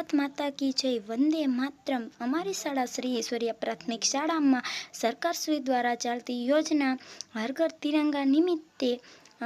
ભારત માતા કી જય, વંદે માતરમ। અમારી શાળા શ્રી ઈશ્વરીય પ્રાથમિક શાળામાં સરકારશ્રી દ્વારા ચાલતી યોજના હર ઘર તિરંગા નિમિત્તે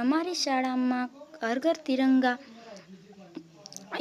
અમારી શાળામાં હર ઘર તિરંગા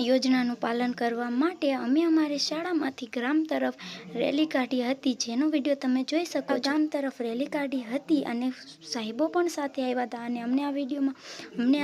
યોજનાનું પાલન કરવા માટે અમે અમારી શાળામાંથી ગ્રામ તરફ રેલી કાઢી હતી, જેનો વિડીયો તમે જોઈ શકો છો। ગામ તરફ રેલી કાઢી હતી અને સાહેબો પણ સાથે આવ્યા હતા અને અમને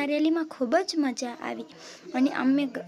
આ રેલીમાં ખૂબ જ મજા આવી અને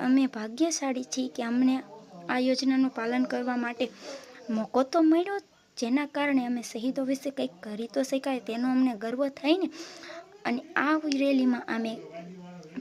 અમે ભાગ્યશાળી છીએ કે અમને આ યોજનાનું પાલન કરવા માટે મોકો તો મળ્યો, જેના કારણે અમે શહીદો વિશે કંઈક કરી તો શકાય, તેનો અમને ગર્વ થઈને અને આ રેલીમાં અમે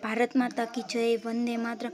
ભારત માતા કી જય, વંદે માતરમ